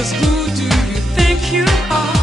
Just who do you think you are?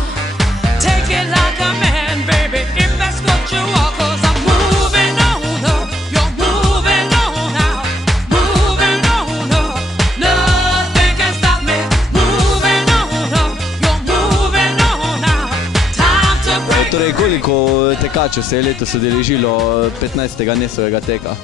Take it like a man, baby, if that's what you are. 'Cause I'm moving on up, you're moving on out, moving on up. Nothing can stop me. Moving on up, you're moving on out. Time to break. Torej, koliko tekačev se je letos udeležilo 15. Nesovega teka?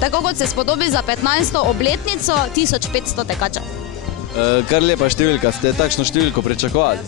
Tako kot se spodobi za 15. obletnico, 1500 tekačev. Kar lepa številka, ste takšno številko pričakovali?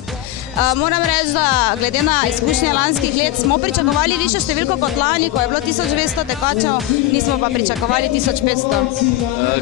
Moram reči, da glede na izkušnje lanskih let smo pričakovali višjo številko kot lani, ko je bilo 1200 tekačev, nismo pa pričakovali 1500.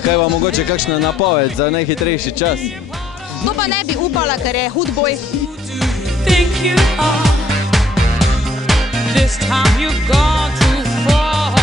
Kaj vam mogoče kakšna napoved za najhitrejši čas? To pa ne bi upala, ker je hud boj. Think you are. This time you've gone too far.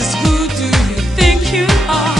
Just who do you think you are?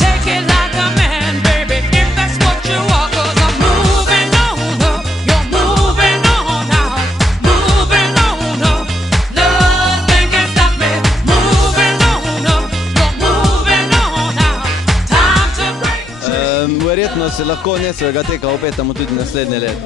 Take it like a man, baby, if that's what you are. 'Cause I'm moving on up, you're moving on out, moving on up. Nothing can stop me. Moving on up, you're moving on out. Time to break. Verjetno se lahko Nesovega teka obetamo tudi naslednje leto.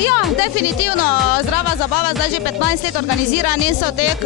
Ja, definitivno. Zdrava zabava zdaj že 15 let organizira Nesov tek,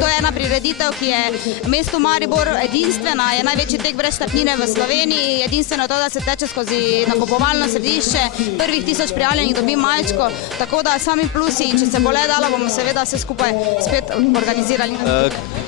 to je ena prireditev, ki je v mestu Maribor edinstvena, je največji tek brez štartnine v Sloveniji. Edinstveno to, da se teče skozi nakupovalno središče, prvih 1000 prijavljenih dobi majčko, tako da sami plusi in če se bo le dalo, bomo seveda vse skupaj spet organizirali.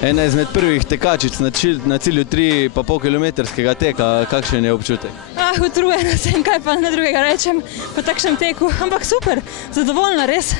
Ena izmed prvih tekačic na cilju 3,5 kilometrskega teka, kakšen je občutek? Utrujena sem, kaj pa ne drugega rečem po takšnem teku, ampak super, zadovoljna res.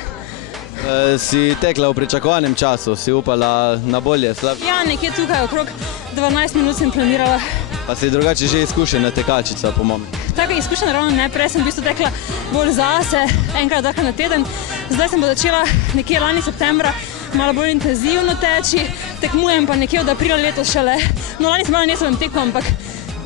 Si tekla v pričakovanem času, si upala na bolje, slabše? Ja, nekje tukaj, okrog 12 minut sem planirala. Pa si drugače že izkušena tekačica, po mojem. Tako izkušena ravno ne, prej sem v bistvu tekla bolj zase, enkrat na teden. Zdaj sem pa začela nekje lani septembra malo bolj intenzivno teči, tekmujem pa nekje od aprila letos šele. No, lani sem bila na Nesovem teku, ampak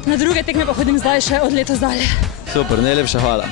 na druge tekme pa hodim zdaj še od letos dalje. Super, najlepša hvala.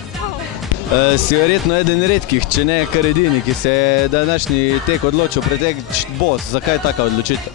Si verjetno eden redkih, če ne kar edini, ki se je današnji tek odločil preteči bos. Zakaj taka odločitev?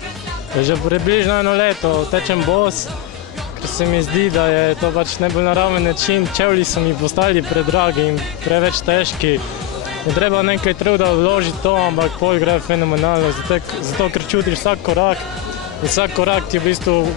Že približno eno leto tečem bos, ker se mi zdi, da je to pač najbolj naraven način. Čevlji so mi postali predragi in preveč težki. Je treba nekaj truda vložiti to, ampak pol gre fenomenalno, zato ker čutiš vsak korak ti v bistvu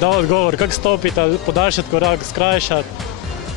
da odgovor, kako stopiti, podaljšati korak, skrajšati.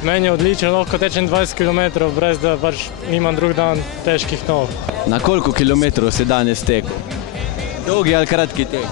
Meni je odlično, lahko tečem 20 km, brez da pač nimam drug dan težkih nog. Na koliko kilometrov si danes tekel? Dolgi ali kratki tek?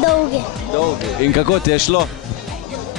Dolgi. Dolgi. In kako ti je šlo?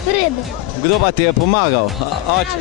V redu. Kdo pa ti je pomagal? Oče?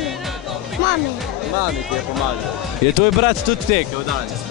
Mami. Mami ti je pomagal. Je tvoj brat tudi tekel danes?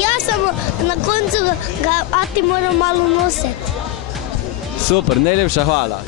Jaz sem na koncu ga ati moral malo nositi. Super, najlepša hvala.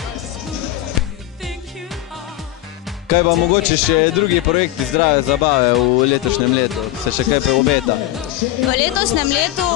Kaj pa mogoče še drugi projekti zdrave zabave v letošnjem letu? Se še kaj obeta? V letošnjem letu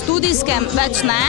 študijskem več ne.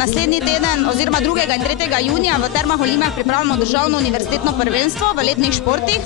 Naslednji teden oziroma 2. in 3. junija v Termah Olimia pripravljamo državno univerzitetno prvenstvo v letnih športih,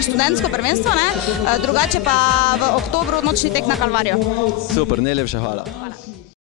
študentsko prvenstvo, drugače pa v oktobru nočni tek na Kalvarijo. Super, najlepša hvala.